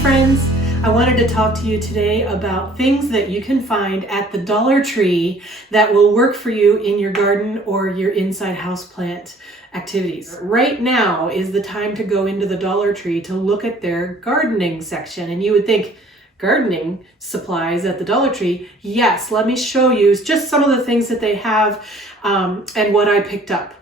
friends, I wanted to talk to you today about things that you can find at the Dollar Tree that will work for you in your garden or your inside houseplant activities. Right now is the time to go into the Dollar Tree to look at their gardening section. And you would think, gardening supplies at the Dollar Tree? Yes, let me show you just some of the things that they have and what I picked up.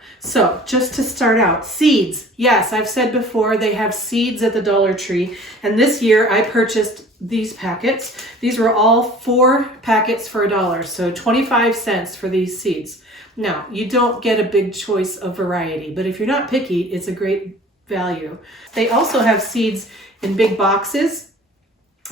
So just to start out, seeds. Yes, I've said before they have seeds at the Dollar Tree. And this year I purchased these packets. These were all 4 packets for $1, so 25 cents for these seeds. Now, you don't get a big choice of variety, but if you're not picky, it's a great value. They also have seeds in big boxes.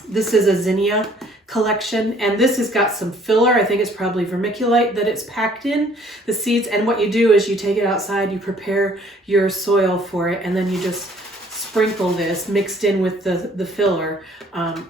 This is a zinnia collection, and this has got some filler. I think it's probably vermiculite that it's packed in, the seeds. And what you do is you take it outside, you prepare your soil for it, and then you just sprinkle this mixed in with the filler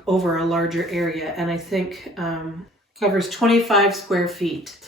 over a larger area. And I think covers 25 square feet.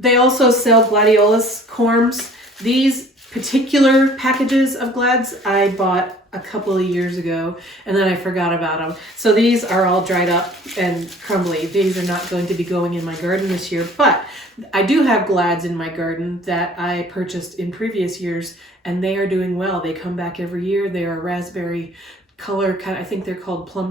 They also sell gladiolus corms. These particular packages of glads I bought a couple of years ago, and then I forgot about them. So these are all dried up and crumbly. These are not going to be going in my garden this year, but I do have glads in my garden that I purchased in previous years, and they are doing well. They come back every year. They are raspberry color, I think they're called plum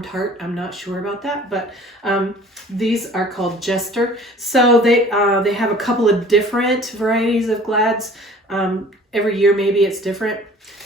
tart. I'm not sure about that, but these are called Jester. So they have a couple of different varieties of glads. Every year maybe it's different.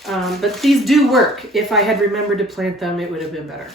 But these do work. If I had remembered to plant them, it would have been better.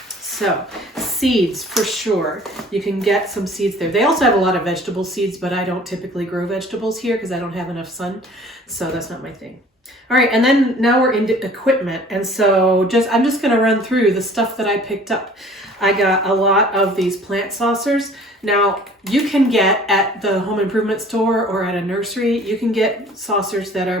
So, seeds for sure. You can get some seeds there. They also have a lot of vegetable seeds, but I don't typically grow vegetables here because I don't have enough sun. So that's not my thing. All right, and then now we're into equipment. And so I'm just going to run through the stuff that I picked up. I got a lot of these plant saucers. Now, you can get at the home improvement store or at a nursery, you can get saucers that are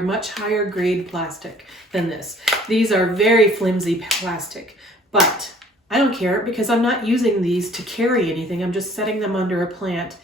much higher grade plastic than this. These are very flimsy plastic, but I don't care because I'm not using these to carry anything. I'm just setting them under a plant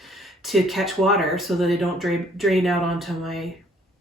to catch water so that they don't drain out onto my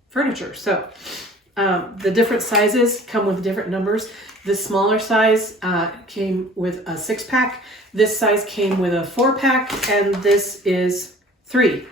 furniture. So the different sizes come with different numbers. The smaller size came with a 6-pack. This size came with a 4-pack, and this is 3.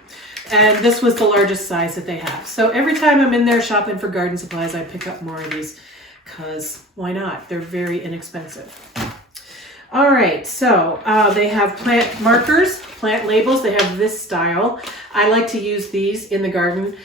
And this was the largest size that they have. So every time I'm in there shopping for garden supplies, I pick up more of these because why not? They're very inexpensive. All right, so they have plant markers, plant labels. They have this style. I like to use these in the garden.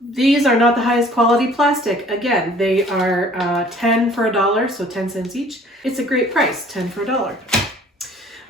These are not the highest quality plastic. Again, they are 10 for $1, so 10 cents each. It's a great price, 10 for $1.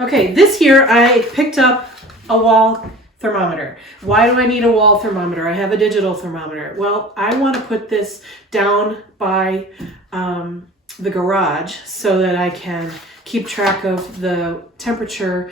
Okay, this year I picked up a wall thermometer. Why do I need a wall thermometer? I have a digital thermometer. Well, I want to put this down by the garage so that I can keep track of the temperature,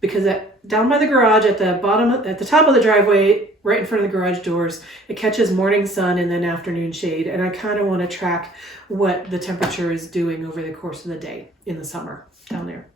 because down by the garage at the top of the driveway, right in front of the garage doors, it catches morning sun and then afternoon shade. And I kind of want to track what the temperature is doing over the course of the day in the summer down there.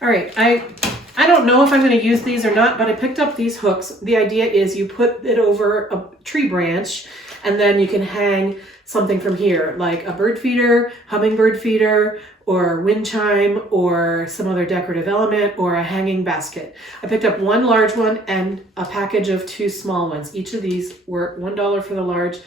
All right, I don't know if I'm going to use these or not, but I picked up these hooks. The idea is you put it over a tree branch and then you can hang something from here, like a bird feeder, hummingbird feeder, or wind chime, or some other decorative element, or a hanging basket. I picked up 1 large one and a package of 2 small ones. Each of these were $1 for the large,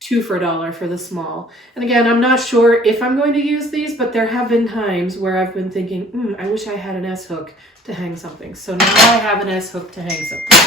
2 for $1 for the small. And again, I'm not sure if I'm going to use these, but there have been times where I've been thinking, I wish I had an S-hook to hang something. So now I have an S-hook to hang something.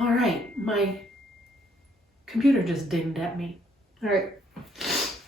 All right, my computer just dinged at me. All right.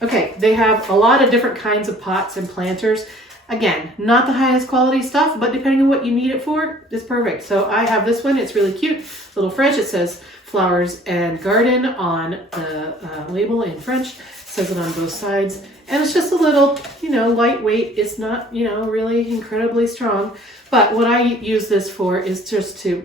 Okay, they have a lot of different kinds of pots and planters. Again, not the highest quality stuff, but depending on what you need it for, it's perfect. So I have this one. It's really cute. It's a little French. It says flowers and garden on the label in French. It says it on both sides. And it's just a little, lightweight. It's not, really incredibly strong. But what I use this for is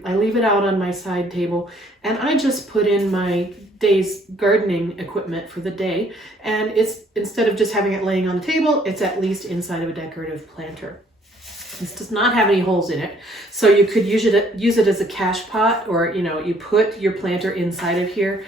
I leave it out on my side table and I just put in my day's gardening equipment for the day. And it's, instead of just having it laying on the table, it's at least inside of a decorative planter. This does not have any holes in it. So you could use it as a cache pot, or, you put your planter inside of here.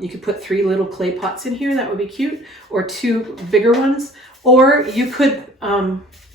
You could put 3 little clay pots in here. That would be cute. Or 2 bigger ones. Or you could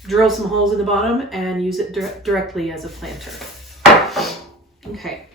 drill some holes in the bottom and use it directly as a planter. Okay.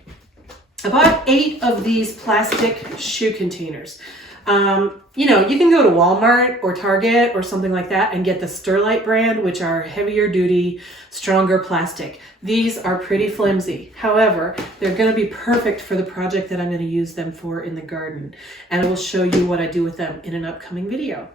I bought 8 of these plastic shoe containers. You know, you can go to Walmart or Target or something like that and get the Sterlite brand, which are heavier duty, stronger plastic. These are pretty flimsy. However, they're going to be perfect for the project that I'm going to use them for in the garden. And I will show you what I do with them in an upcoming video.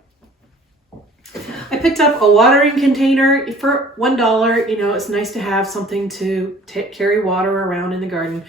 I picked up a watering container for $1. You know, it's nice to have something to carry water around in the garden.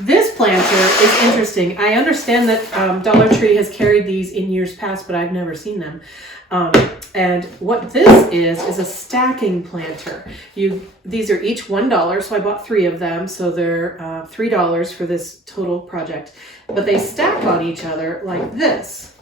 This planter is interesting. I understand that Dollar Tree has carried these in years past, but I've never seen them. And what this is a stacking planter. These are each $1, so I bought 3 of them, so they're $3 for this total project. But they stack on each other like this,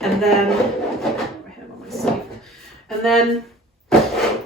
and then I have on my sleeve, and then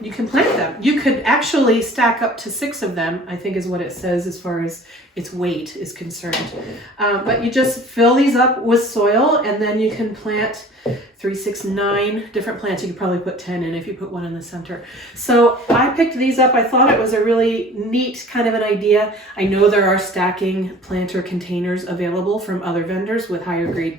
you can plant them. You could actually stack up to 6 of them, I think is what it says as far as its weight is concerned. But you just fill these up with soil, and then you can plant 3, 6, 9 different plants. You could probably put 10 in if you put one in the center. So I picked these up. I thought it was a really neat kind of an idea. I know there are stacking planter containers available from other vendors with higher grade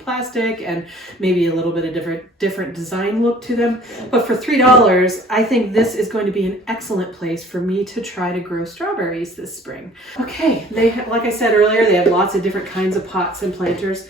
plastic and maybe a little bit of different design look to them. But for $3, I think this is going to be an excellent place for me to try to grow strawberries this spring. Okay, like I said earlier, they have lots of different kinds of pots and planters.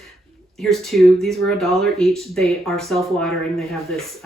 Here's 2. These were $1 each. They are self-watering. They have this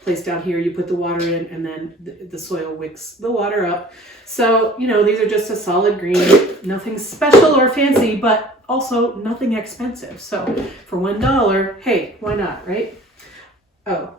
place down here. You put the water in, and then the soil wicks the water up. So, you know, these are just a solid green. Nothing special or fancy, but also nothing expensive. So for $1, hey, why not, right? Oh,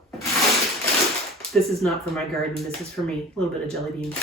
this is not for my garden. This is for me. A little bit of jelly beans.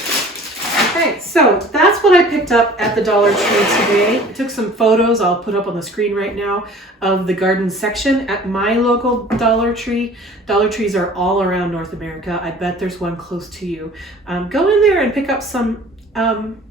Okay, so that's what I picked up at the Dollar Tree today. I took some photos I'll put up on the screen right now of the garden section at my local Dollar Tree. Dollar Trees are all around North America. I bet there's one close to you. Go in there and pick up some,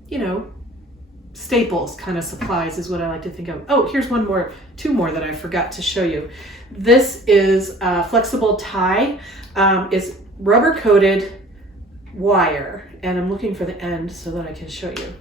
you know, staples kind of supplies is what I like to think of. Oh, here's 2 more that I forgot to show you. This is flexible tie. It's rubber coated wire, and I'm looking for the end so that I can show you.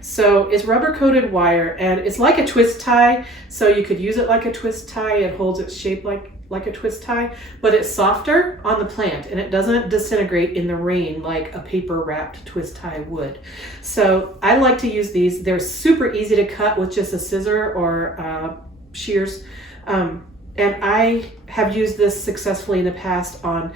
So it's rubber coated wire, and it's like a twist tie, so you could use it like a twist tie. It holds its shape like a twist tie, but it's softer on the plant, and it doesn't disintegrate in the rain like a paper wrapped twist tie would. So I like to use these. They're super easy to cut with just a scissor or shears, and I have used this successfully in the past on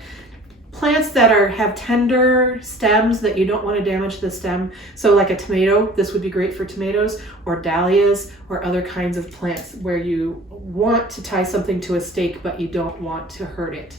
plants that have tender stems that you don't want to damage the stem. So like a tomato, this would be great for tomatoes, or dahlias, or other kinds of plants where you want to tie something to a stake but you don't want to hurt it.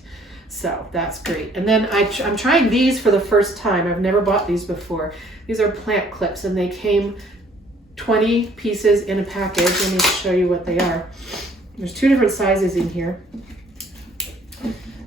So that's great. And then I'm trying these for the first time. I've never bought these before. These are plant clips, and they came 20 pieces in a package. Let me show you what they are. There's 2 different sizes in here.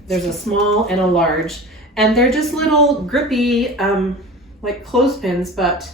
There's a small and a large, and they're just little grippy, like clothespins, but,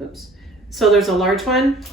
oops. So there's a large one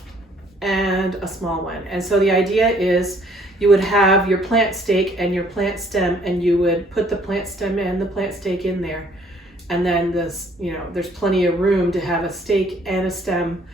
and a small one. And so the idea is you would have your plant stake and your plant stem, and you would put the plant stem and the plant stake in there. And then this, you know, there's plenty of room to have a stake and a stem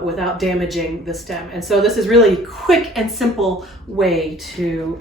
without damaging the stem. And so this is really a quick and simple way to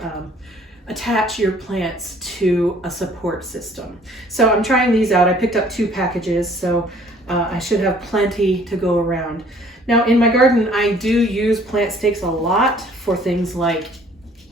attach your plants to a support system. So I'm trying these out. I picked up 2 packages, so I should have plenty to go around. Now in my garden, I do use plant stakes a lot for things like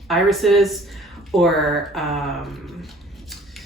irises or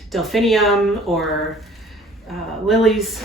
delphinium or lilies.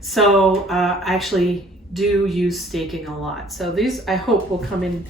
So I actually do use staking a lot. So these I hope will come in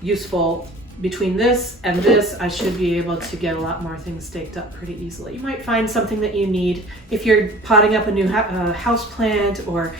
useful. Between this and this, I should be able to get a lot more things staked up pretty easily. You might find something that you need if you're potting up a new house plant, or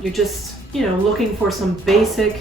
you're just, you know, looking for some basic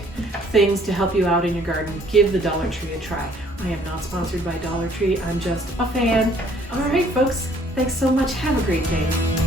things to help you out in your garden. Give the Dollar Tree a try. I am not sponsored by Dollar Tree. I'm just a fan. All right, folks. Thanks so much. Have a great day.